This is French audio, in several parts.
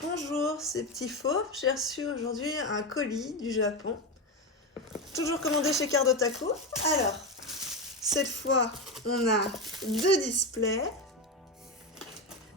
Bonjour ces petits fauves, j'ai reçu aujourd'hui un colis du Japon, toujours commandé chez Cardotaco. Alors, cette fois on a 2 displays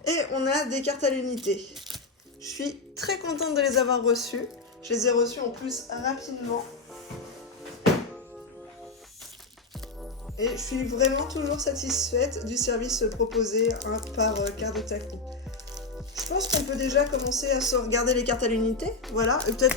et on a des cartes à l'unité. Je suis très contente de les avoir reçus, je les ai reçus en plus rapidement. Et je suis vraiment toujours satisfaite du service proposé par Cardotaco. Je pense qu'on peut déjà commencer à sauvegarder les cartes à l'unité. Voilà, et peut-être...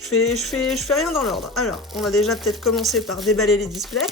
Je fais rien dans l'ordre. Alors, on va déjà peut-être commencer par déballer les displays.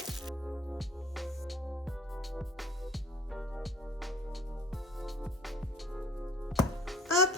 Hop.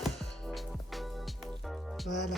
Voilà.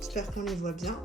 J'espère qu'on les voit bien.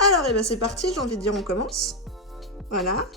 Alors, et ben c'est parti, j'ai envie de dire on commence. Voilà.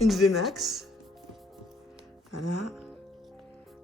Une VMAX. Voilà.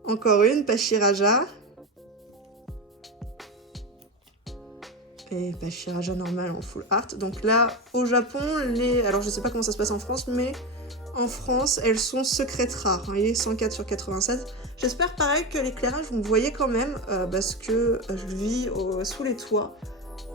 Encore une, Pachiraja. Et Pachiraja normal en full art. Donc là, au Japon, alors je sais pas comment ça se passe en France, mais en France, elles sont secrètes rares. Vous voyez, 104 sur 87. J'espère pareil que l'éclairage, vous me voyez quand même, parce que je vis sous les toits.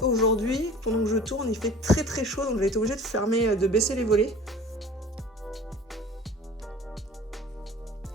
Aujourd'hui, pendant que je tourne, il fait très très chaud, donc j'ai été obligée de baisser les volets.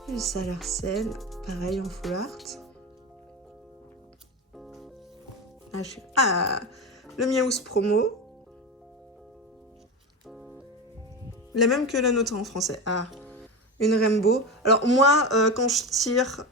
Le Salarsen, pareil en full art. Le Miaous promo. La même que la nôtre en français. Une Rainbow. Alors moi, quand je tire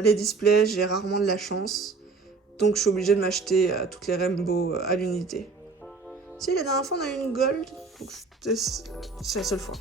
les displays, j'ai rarement de la chance. Donc je suis obligée de m'acheter toutes les Rainbow à l'unité. Si, la dernière fois on a eu une Gold. C'est la seule fois.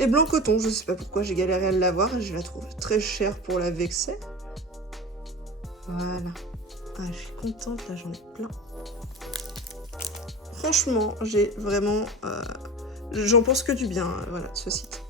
Et Blanc Coton, je sais pas pourquoi j'ai galéré à l'avoir. Je la trouve très chère pour la vexer. Voilà. Je suis contente, là j'en ai plein. Franchement, j'ai vraiment... j'en pense que du bien, voilà, de ce site.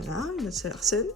Voilà, une autre Salarsen.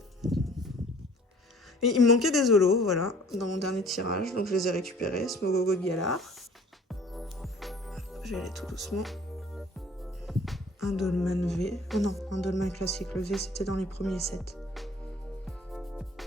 Et il me manquait des holos, voilà, dans mon dernier tirage, donc je les ai récupérés. Smogogo Galar. Je vais aller tout doucement. Un Dolman V. Oh non, un Dolman classique. Le V, c'était dans les premiers sets.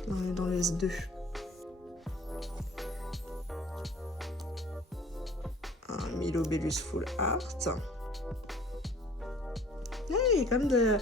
Dans les S2. Un Milo Bellus Full Art. Il y a quand même de...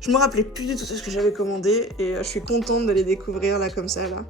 Je me rappelais plus du tout ce que j'avais commandé et je suis contente de les découvrir là comme ça là.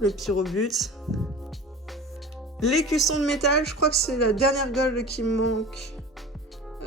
Le Pyrobut. Les custons de métal, je crois que c'est la dernière gold qui me manque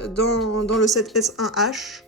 dans le set S1H.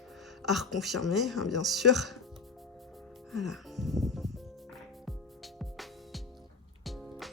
À reconfirmer, hein, bien sûr. Voilà.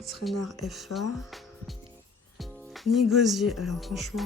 Trainer FA. Nigosier. Alors franchement,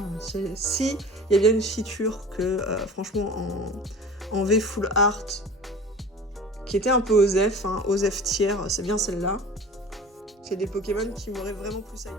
si il y a bien une feature que franchement en V full art qui était un peu OSEF, hein, OSEF tiers, c'est bien celle-là. C'est des Pokémon qui m'auraient vraiment plus à y.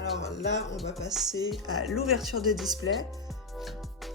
Alors là, on va passer à l'ouverture des displays.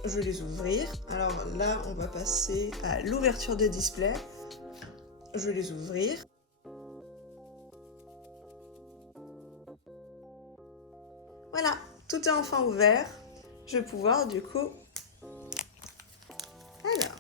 Je vais les ouvrir. Alors là, on va passer à l'ouverture des displays. Je vais les ouvrir. Voilà, tout est enfin ouvert. Je vais pouvoir du coup... Alors...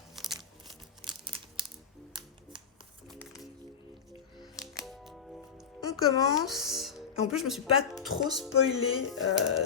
On commence. Et en plus, je me suis pas trop spoilé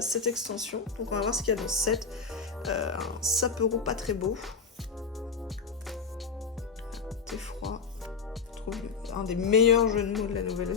cette extension. Donc on va voir ce qu'il y a dans ce set. Un Sapero pas très beau. T'es froid. Je trouve un des meilleurs jeux de mots de la nouvelle.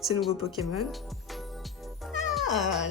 Ces nouveaux Pokémon.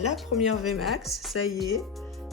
La première VMAX, ça y est.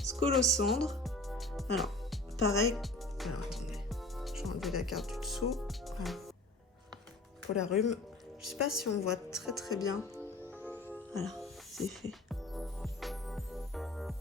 Scolosandre. Alors, pareil. Alors, attendez. Je vais enlever la carte du dessous. Voilà. Pour la rhume. Je sais pas si on voit très très bien. Voilà, c'est fait.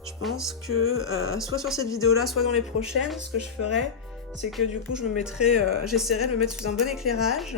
Je pense que soit sur cette vidéo-là, soit dans les prochaines, ce que je ferai, c'est que du coup, j'essaierai de me mettre sous un bon éclairage,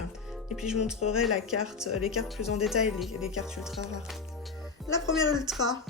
et puis je montrerai les cartes plus en détail, les cartes ultra rares. La première ultra.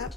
Hop.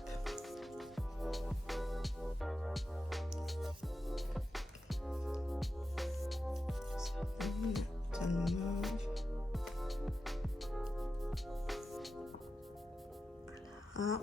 Voilà.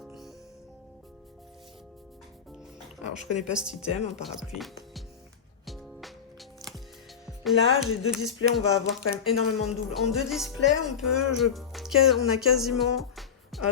Alors, je connais pas cet item, un parapluie. Là, j'ai 2 displays, on va avoir quand même énormément de doubles. En 2 displays, on a quasiment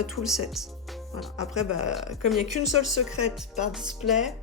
tout le set. Voilà. Après, comme il n'y a qu'une seule secrète par display,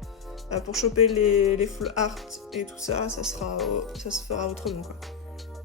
pour choper les full art et tout ça, ça se fera autrement, quoi.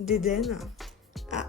D'Eden. Ah.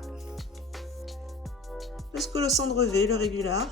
Le Scolosandre V, le régular.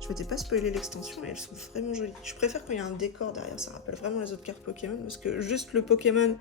Je m'étais pas spoilé l'extension et elles sont vraiment jolies. Je préfère quand il y a un décor derrière, ça rappelle vraiment les autres cartes Pokémon, parce que juste le Pokémon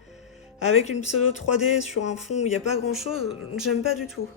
avec une pseudo 3D sur un fond où il n'y a pas grand chose, j'aime pas du tout.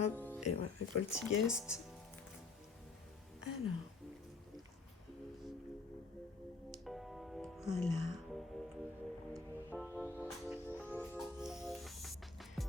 Hop, et voilà, les Polteageist. Alors. Voilà.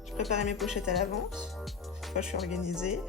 Je préparais mes pochettes à l'avance. Cette fois, je suis organisée.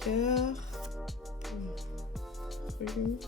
Piqueur. Rue.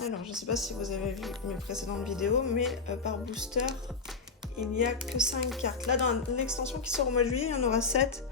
Alors, je sais pas si vous avez vu mes précédentes vidéos, mais par booster, il n'y a que 5 cartes. Là, dans l'extension qui sort au mois de juillet, il y en aura 7.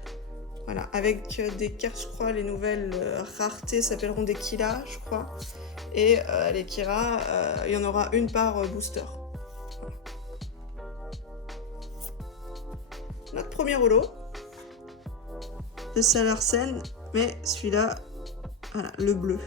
Voilà, avec des cartes, je crois, les nouvelles raretés s'appelleront des Kira, je crois. Et les Kira, il y en aura une par booster. Voilà. Notre premier holo. Le Salarsen, mais celui-là, voilà, le bleu.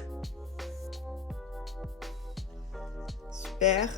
Super.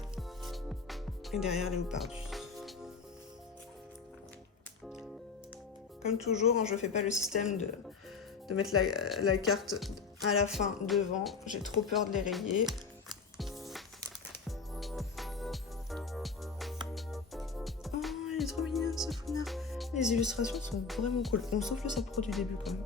Et derrière, les Houpardus. Comme toujours, hein, je ne fais pas le système de mettre la carte à la fin devant. J'ai trop peur de les rayer. Oh, il est trop mignon ce foulard. Les illustrations sont vraiment cool. On sauf le sapro du début quand même.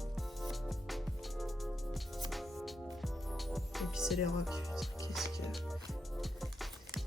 Et puis c'est les rocs. Qu'est-ce qu'il y a?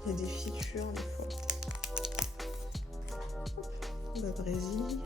Il y a des features des fois. Brésil.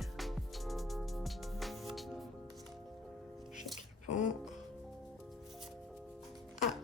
Ah,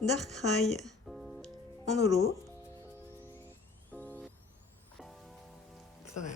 Darkrai en holo. Vraiment,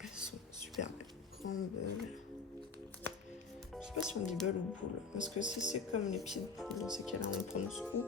elles sont super belles. Grande bulle. Je sais pas si on dit bulle ou boule, parce que si c'est comme les pieds de poule, dans ces cas-là, on prononce où.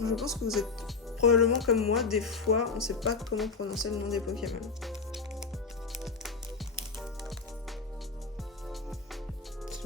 Je pense que vous êtes probablement comme moi, des fois, on sait pas comment prononcer le nom des Pokémon.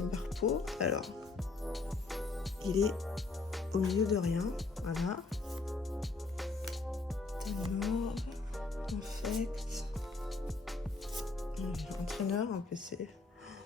Barpo, alors, il est au milieu de rien, voilà. Ténor, infect, entraîneur, un PC.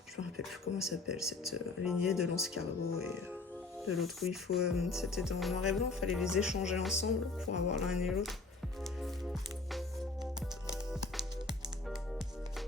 Je me rappelle plus comment s'appelle cette lignée de l'escargot et de l'autre où il faut. C'était en noir et blanc, il fallait les échanger ensemble pour avoir l'un et l'autre.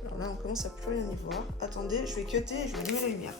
Alors là, on commence à plus rien y voir. Attendez, je vais cutter et je vais allumer la lumière.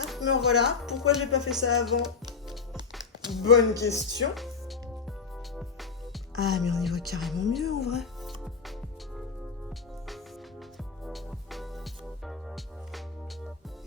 Ah, mais en voilà, pourquoi j'ai pas fait ça avant? Bonne question. Ah, mais on y voit carrément mieux en vrai.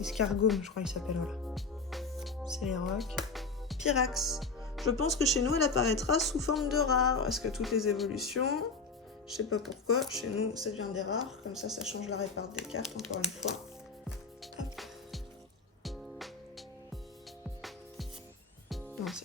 Escargome, je crois qu'il s'appelle, voilà. C'est les rocs. Pyrax. Je pense que chez nous, elle apparaîtra sous forme de rare. Est-ce que toutes les évolutions, je sais pas pourquoi, chez nous, ça devient des rares. Comme ça change la réparte des cartes, encore une fois.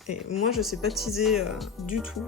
Et moi, je sais pas teaser du tout.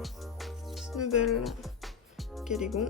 Snubble, Galégon,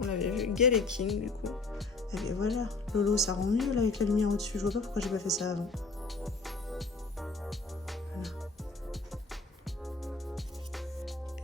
on l'avait vu, Galéking du coup. Et bien voilà, Lolo, ça rend mieux là avec la lumière au-dessus. Je vois pas pourquoi j'ai pas fait ça avant. Voilà.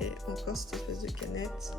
Et encore cette espèce de canette.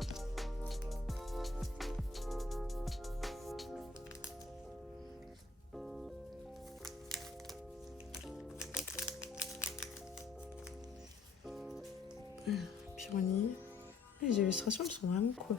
Pyrrhonies. Les illustrations, elles sont vraiment cool.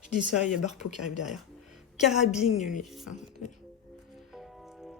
Je dis ça, il y a Barpo qui arrive derrière. Carabine, lui. Enfin,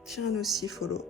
Tyrannosif holo.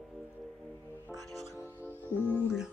Ah, elle est vraiment cool.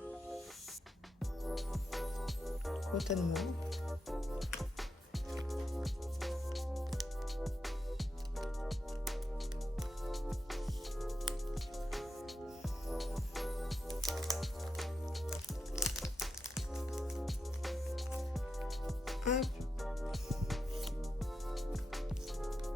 Bretanement. Hop.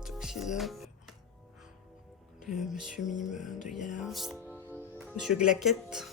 Toxizap. Le Monsieur Mime de Galar. Monsieur Glaquette.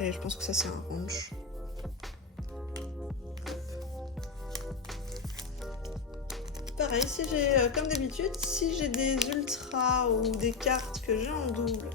Et je pense que ça c'est un ranch. Pareil, si j'ai, comme d'habitude, si j'ai des ultras ou des cartes que j'ai en double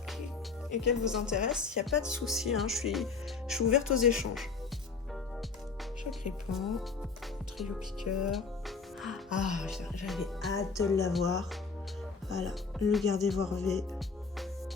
et qu'elles vous intéressent, il n'y a pas de souci, hein, je suis ouverte aux échanges. Chacripan, Trio Piqueur. Ah, j'avais hâte de l'avoir. Voilà, le Gardevoir V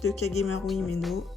de Kagemaru Himeno.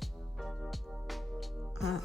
Voilà,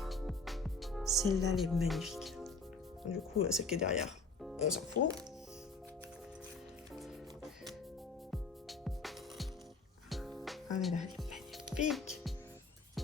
celle-là, elle est magnifique. Du coup, celle qui est derrière, on s'en fout. Ah mais là, elle est magnifique. Je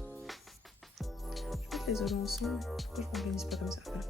vais mettre les olos ensemble. Pourquoi je m'organise pas comme ça? Voilà.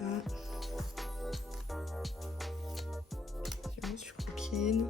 Voilà. Je suis coquine.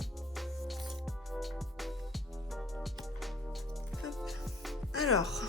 Hop. Alors,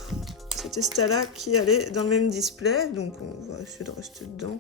c'était Stala qui allait dans le même display, donc on va essayer de rester dedans.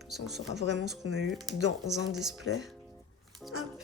Comme ça, on saura vraiment ce qu'on a eu dans un display. Hop.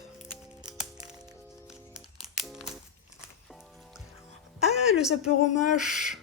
Ah, le Saporomoche.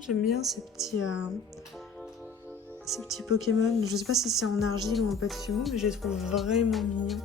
J'aime bien ces petits Pokémon. Je sais pas si c'est en argile ou en Patsumou, mais je les trouve vraiment mignons.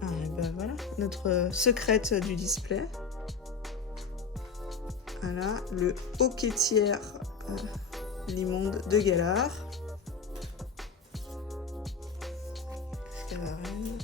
Ah, et ben voilà, notre secrète du display. Voilà, le Hoquetière Limonde de Galar. Scavarène.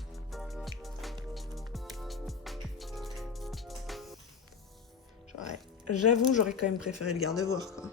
J'avoue, j'aurais quand même préféré le Gardevoir, quoi.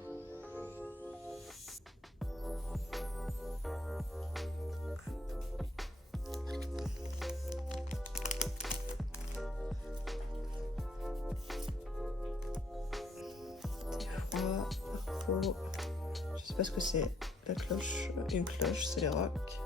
Je sais pas ce que c'est. La cloche, une cloche, c'est les rocs.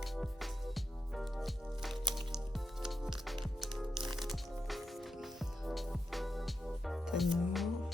Tannour,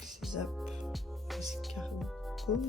Xyzap, Escargot.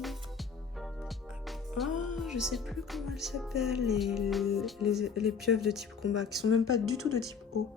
Ah, je sais plus comment elles s'appellent, les pieuvres de type combat, qui sont même pas du tout de type eau.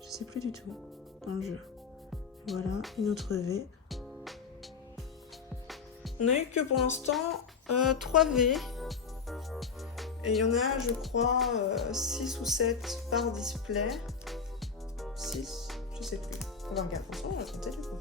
Je sais plus du tout dans le jeu. Voilà, une autre V. On a eu que pour l'instant 3 V. Et il y en a, je crois, 6 ou 7 par display. 6, je sais plus. On va regarder ensemble, on va compter du coup.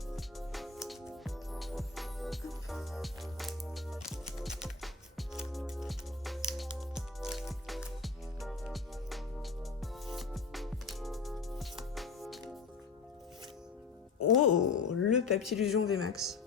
Oh, le Papillusion VMAX.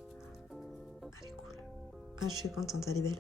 Elle est cool. Ah, je suis contente, elle est belle.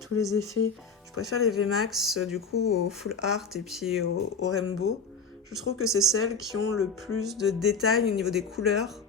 Tous les effets. Je préfère les VMAX du coup au Full Art et puis au Rainbow. Je trouve que c'est celles qui ont le plus de détails au niveau des couleurs.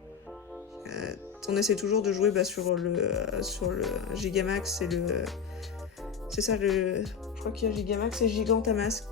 On essaie toujours de jouer sur le Gigamax et le... C'est ça le... Je crois qu'il y a Gigamax et Gigantamax.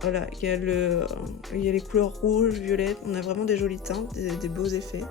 Voilà, il y a les couleurs rouges, violettes. On a vraiment des jolies teintes, des beaux effets.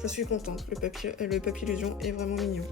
Je suis contente. Le Papillusion est vraiment mignon.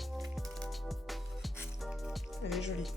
Elle est jolie.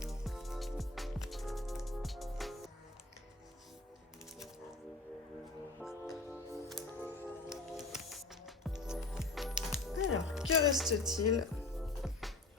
Alors, que reste-t-il?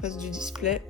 Reste du display.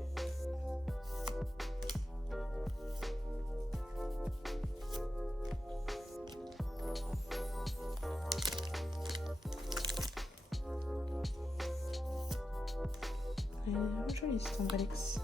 Joli Alex.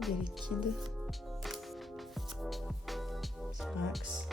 Des liquides. Max.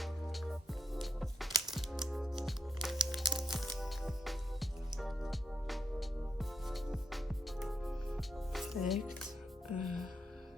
Select.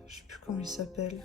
Je sais plus comment il s'appelle.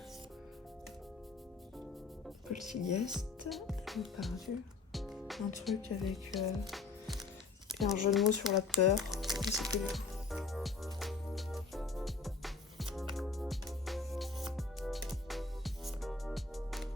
Poltergeist. Perdu. Un truc avec un jeu de mots sur la peur. Je sais plus.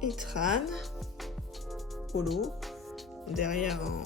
et Tran. Holo. Derrière un...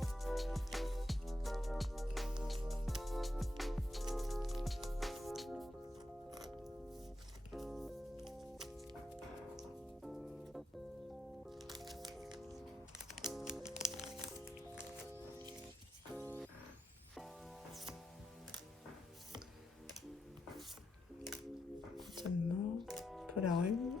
Polarium,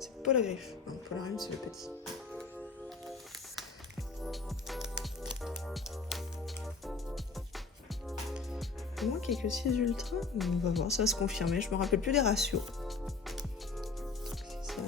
c'est Polagriffe. Non, Polarium c'est le petit. Au moins quelques 6 ultra. On va voir, ça va se confirmer. Je me rappelle plus des ratios. C'est ça.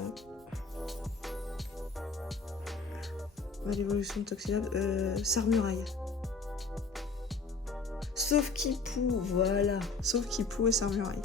L'évolution de Toxidab. Sarmuraille. Sauf Kipou, voilà. Sauf Kipou et Sarmuraille.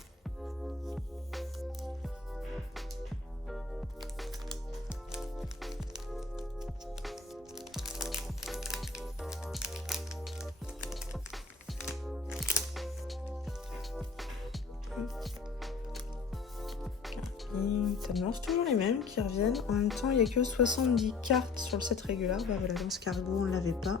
C'est toujours les mêmes qui reviennent. En même temps, il n'y a que 70 cartes sur le set régulier. Bah voilà, dans ce cargo, on ne l'avait pas.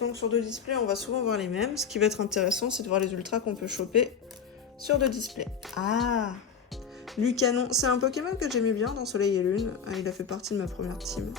Donc sur 2 displays, on va souvent voir les mêmes. Ce qui va être intéressant, c'est de voir les ultras qu'on peut choper sur 2 displays. Ah, Lucanon, c'est un Pokémon que j'aimais bien dans Soleil et Lune. Il a fait partie de ma première team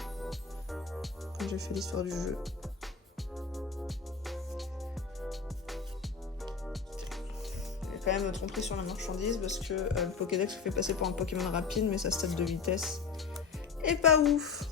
quand j'ai fait l'histoire du jeu. Quand même trompé sur la marchandise parce que le Pokédex se fait passer pour un Pokémon rapide, mais sa stat de vitesse est pas ouf.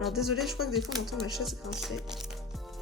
Alors désolé, je crois que des fois on entend ma chaise grincer.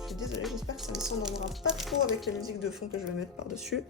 Je suis désolée, j'espère que ça ne s'endormira pas trop avec la musique de fond que je vais mettre par-dessus.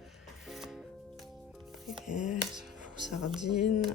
Sardine,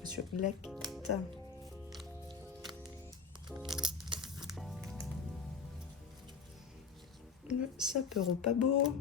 Monsieur Lacta. Le sapeur au pas beau.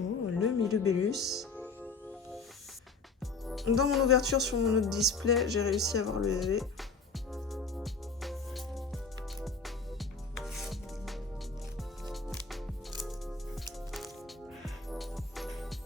Oh, le Milubellus. Dans mon ouverture sur mon autre display, j'ai réussi à avoir le EV.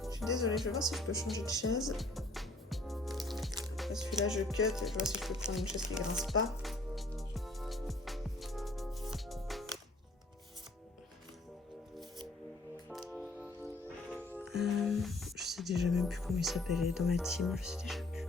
Je suis désolée, je vais voir si je peux changer de chaise. Celui-là, je cut et je vois si je peux prendre une chaise qui grince pas. Je sais déjà même plus comment il s'appelait dans ma team, je sais déjà plus.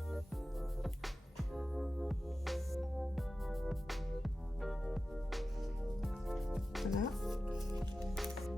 Voilà.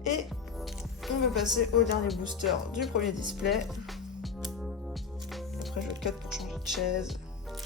Et on va passer au dernier booster du premier display. Après je cut pour changer de chaise.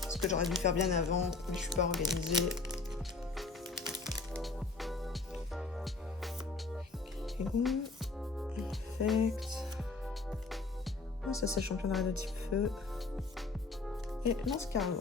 Ce que j'aurais dû faire bien avant, mais je suis pas organisée. Et bon. Perfect. Ah, ça c'est champion d'arrêt de type feu. Et lance cargo.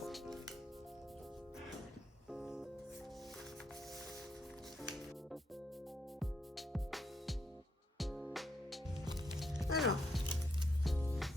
Alors,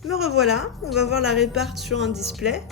me revoilà. On va voir la réparte sur un display.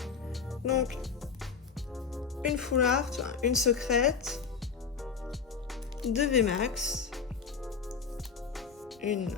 Donc, une full art, une secrète, 2 VMAX, une,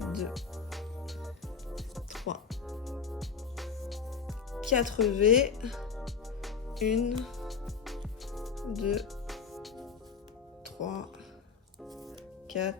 2, 3, 4 V, 1, 2, 3, 4,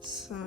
5,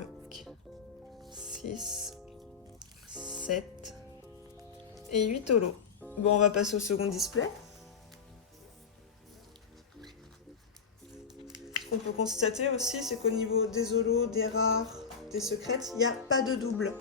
6, 7 et 8 holos. Bon, on va passer au second display. Ce qu'on peut constater aussi, c'est qu'au niveau des holos, des rares, des secrètes, il n'y a pas de double.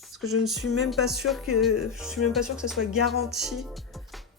Parce que je ne suis même pas sûre que ça soit garanti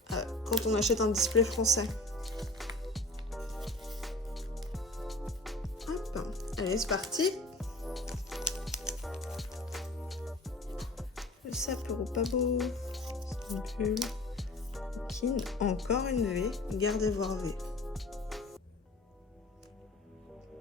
quand on achète un display français. Hop, allez, c'est parti. Le sapeur au pas beau. Kin, encore une V, gardez voir V.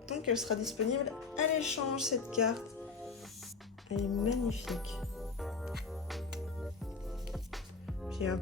Donc elle sera disponible à l'échange, cette carte. Elle est magnifique. Puis hop,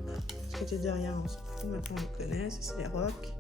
ce qui était derrière, on s'en fout, maintenant on le connaît, ça c'est les rocs.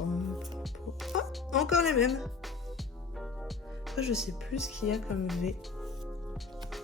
Oh, encore les mêmes. Après je sais plus ce qu'il y a comme V.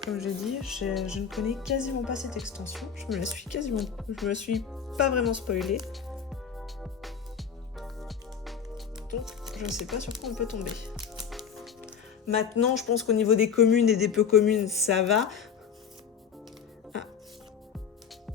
Comme je dis, je ne connais quasiment pas cette extension. Je me la suis pas vraiment spoilée. Donc je ne sais pas sur quoi on peut tomber. Maintenant, je pense qu'au niveau des communes et des peu communes, ça va. Ah,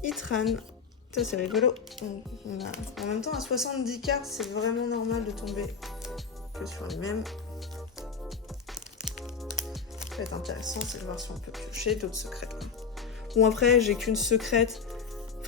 Itran. Ça c'est rigolo. En même temps, à 70 cartes, c'est vraiment normal de tomber que sur les mêmes. Ce qui va être intéressant, c'est de voir si on peut piocher d'autres secrètes. Bon, après, j'ai qu'une secrète.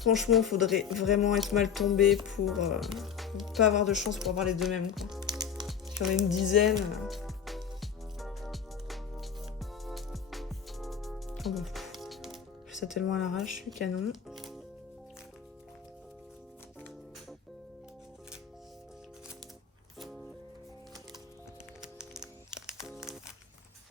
Franchement, il faudrait vraiment être mal tombé pour pas avoir de chance pour avoir les deux mêmes. Quoi. Si on a une dizaine. Oh bon. Je fais ça tellement à l'arrache, je suis canon.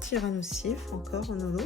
Tyrannosif, encore en holo.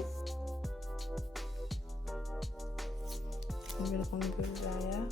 On va le rendre un peu derrière.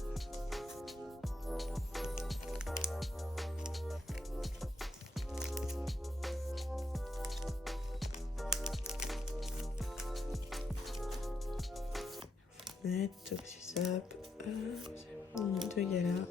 Net, Toxisap, deux galas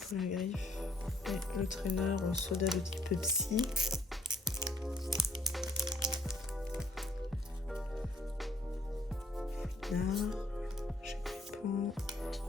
pour la griffe et le traîneur soda de type psy.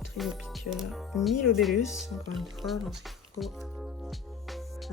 Trio piqueur, 1000 obélus, encore une fois, dans ce qu'il faut.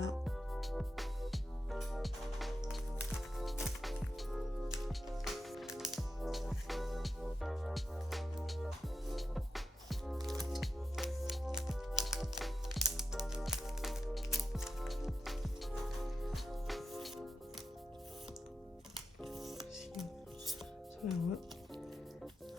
Là.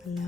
Voilà.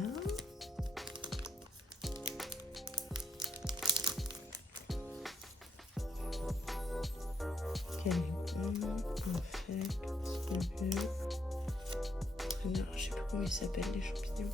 Je sais plus comment ils s'appellent les champignons.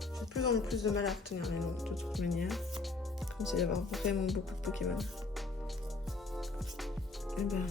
J'ai de plus en plus de mal à retenir les noms de toute manière. Comme s'il y avoir vraiment beaucoup de Pokémon. Et ben,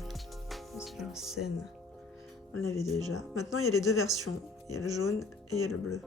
c'est leur scène. On l'avait déjà. Maintenant il y a les deux versions. Il y a le jaune et il y a le bleu.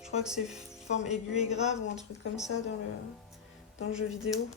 Je crois que c'est forme aiguë et grave ou un truc comme ça dans le jeu vidéo.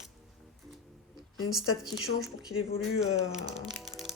Il y a une stat qui change pour qu'il évolue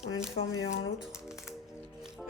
en une forme et en l'autre.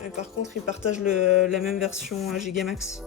Et par contre, ils partagent la même version Gigamax.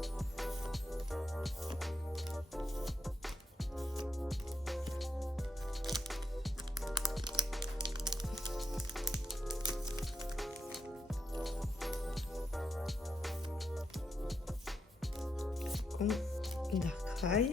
Darkrai.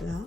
Voilà.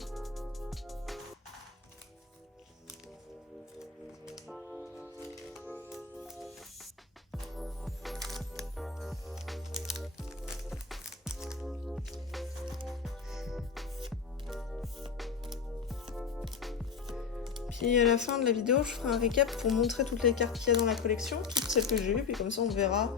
Puis à la fin de la vidéo, je ferai un récap pour montrer toutes les cartes qu'il y a dans la collection, toutes celles que j'ai eues, puis comme ça on verra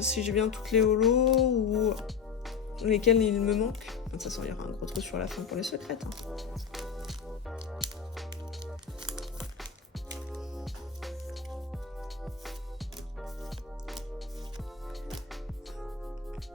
si j'ai bien toutes les holos ou lesquelles il me manque. De toute façon, il y aura un gros trou sur la fin pour les secrètes.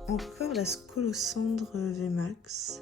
Encore la Scolosandre VMAX.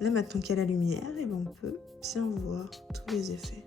Là, maintenant qu'il y a la lumière, et ben, on peut bien voir tous les effets.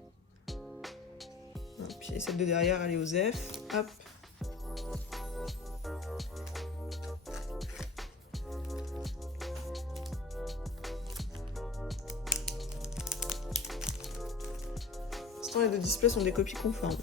Et puis celle de derrière, elle est aux F. Hop. l'instant, les deux displays sont des copies conformes.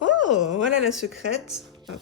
Oh, voilà la secrète. Hop.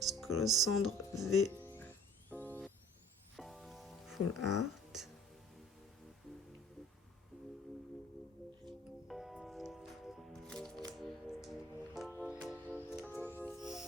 Scholosandre V. Full Art.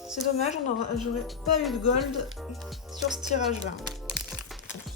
C'est dommage, j'aurais pas eu de gold sur ce tirage-là.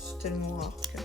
C'est tellement rare que...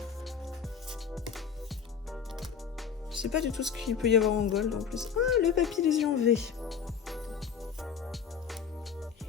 Je sais pas du tout ce qu'il peut y avoir en gold en plus. Ah, le Papillusion V.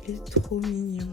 Il est trop mignon.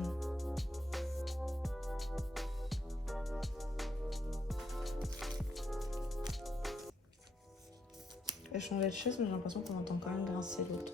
Elle a changé de chaise, mais j'ai l'impression qu'on entend quand même grincer l'autre.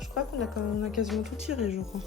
Je crois qu'on a quasiment tout tiré, je crois.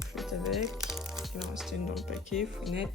Flûte avec. Il en restait une dans le paquet, fouinette.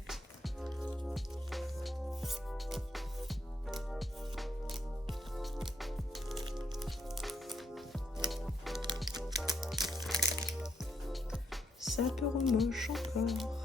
Ça peut remoche encore.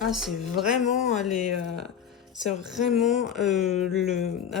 Ah, c'est vraiment à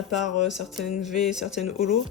part certaines V et certaines holo,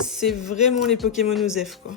c'est vraiment les Pokémon OSEF, quoi.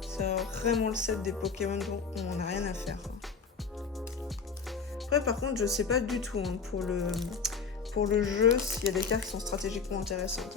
C'est vraiment le set des Pokémon dont on n'a rien à faire, quoi. Après, par contre, je sais pas du tout, hein, pour le jeu, s'il y a des cartes qui sont stratégiquement intéressantes.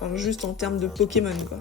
Enfin, juste en termes de Pokémon, quoi.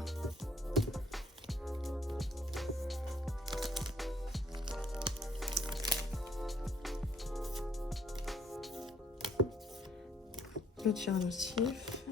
Le Tyrannosif.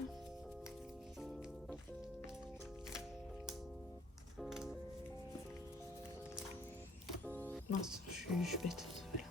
Mince, je suis bête. Voilà.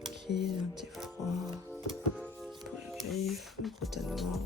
Ok, un thé froid. Pour le griffe, le Crotanoir.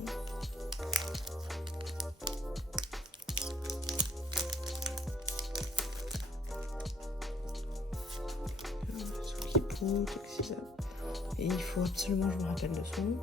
Et il faut absolument que je me rappelle de son nom.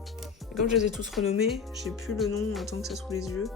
Et comme je les ai tous renommés, j'ai plus le nom tant que ça sous les yeux.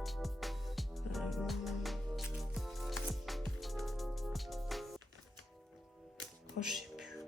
Oh, je sais plus.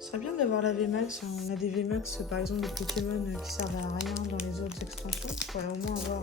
Ce serait bien d'avoir la VMAX. On a des VMAX par exemple de Pokémon qui servent à rien dans les autres extensions. Il faudrait au moins avoir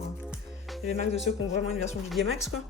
les VMAX de ceux qui ont vraiment une version Gigamax, quoi.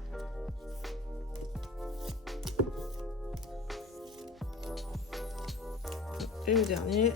Et le dernier.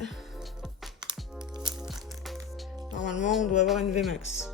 Normalement, on doit avoir une VMAX.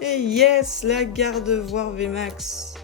Et yes, la Gardevoir VMAX.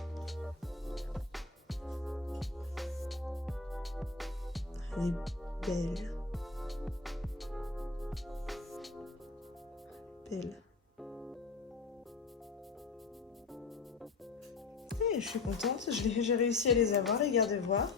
Elle est belle. Belle. Et je suis contente, j'ai réussi à les avoir, les Gardevoir.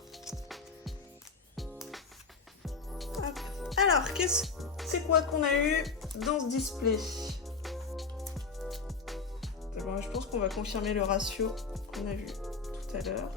Alors, c'est quoi qu'on a eu dans ce display? Bon, je pense qu'on va confirmer le ratio qu'on a vu tout à l'heure.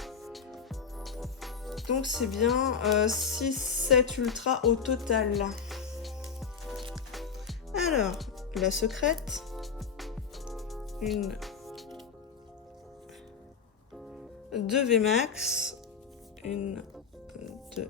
Donc c'est bien 6-7 ultra au total. Alors, la secrète. 1, 2 VMAX. 1, 2,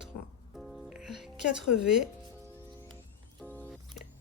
3, 4 V.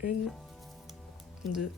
1, 2,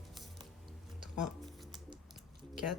3, 4,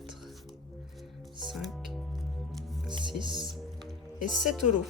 5, 6 et 7 holos.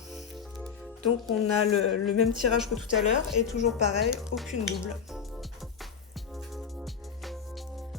Donc on a le même tirage que tout à l'heure et toujours pareil, aucune double.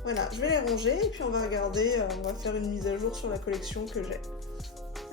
Voilà, je vais les ranger et puis on va regarder, on va faire une mise à jour sur la collection que j'ai.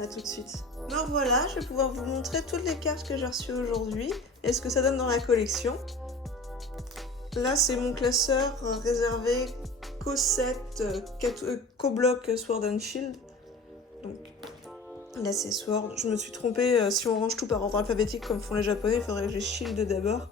A tout de suite. Alors voilà, je vais pouvoir vous montrer toutes les cartes que j'ai reçues aujourd'hui et ce que ça donne dans la collection. Là, c'est mon classeur réservé Co7, Co-Block Sword and Shield. Donc, Là c'est Sword. Je me suis trompée, si on range tout par ordre alphabétique comme font les japonais, il faudrait que j'ai Shield d'abord.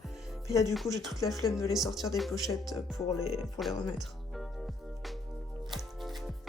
Et là du coup j'ai toute la flemme de les sortir des pochettes pour les remettre.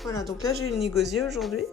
Voilà, donc là j'ai une Nigosier aujourd'hui.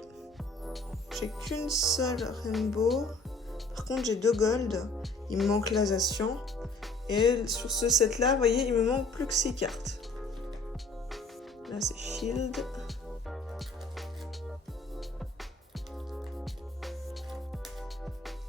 J'ai qu'une seule Rainbow. Par contre j'ai 2 Gold. Il me manque l'Azation. Et sur ce set là, vous voyez, il me manque plus que 6 cartes. Là c'est Shield.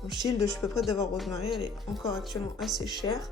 En Shield, je suis pas prête d'avoir Rosemary, elle est encore actuellement assez chère.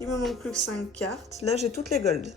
Il me manque plus que 5 cartes. Là j'ai toutes les Gold.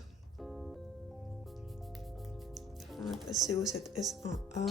On va passer au set S1A.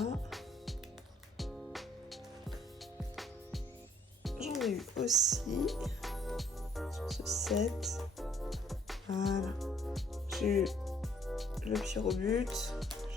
J'en ai eu aussi sur ce set. Voilà. J'ai eu le Pyrobut,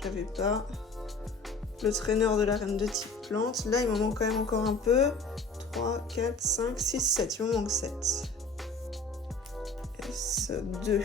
j'avais pas. Le traîneur de la reine de type plante. Là il me manque quand même encore un peu. 3, 4, 5, 6, 7. Il me manque 7. S2.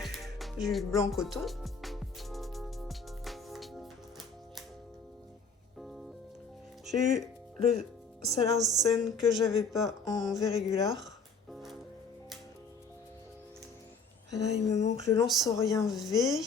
J'ai eu le blanc coton. J'ai eu le Salarsen que j'avais pas en V régular. Là, il me manque le Lansorien V.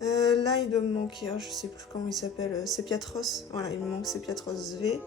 Là, il doit me manquer, je sais plus comment il s'appelle, Sepiatros. Voilà, il me manque Sepiatros V.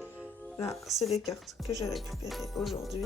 Là, c'est les cartes que j'ai récupérées aujourd'hui.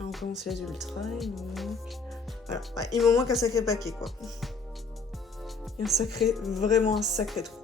On commence les ultras, il me manque... Voilà, ouais, il me manque un sacré paquet, quoi. Un sacré, vraiment un sacré trou.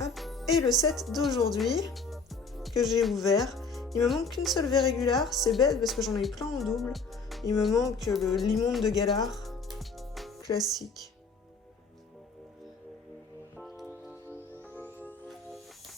Hop. Et le set d'aujourd'hui, que j'ai ouvert, il me manque qu'une seule V régular. C'est bête parce que j'en ai eu plein en double. Il me manque le Limonde de Galar, classique.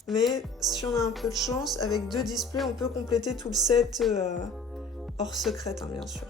Mais si on a un peu de chance, avec 2 displays, on peut compléter tout le set hors secrète, hein, bien sûr.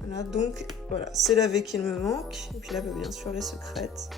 Voilà, donc voilà, c'est la V qu'il me manque. Et puis là, bien sûr, les secrètes.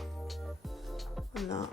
Voilà.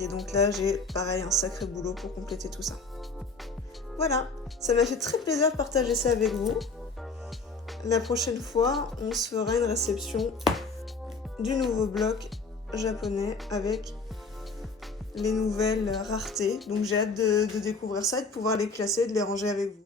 Et donc là, j'ai pareil un sacré boulot pour compléter tout ça. Voilà, ça m'a fait très plaisir de partager ça avec vous. La prochaine fois, on se fera une réception du nouveau bloc japonais avec les nouvelles raretés. Donc j'ai hâte de découvrir ça et de pouvoir les classer, de les ranger avec vous.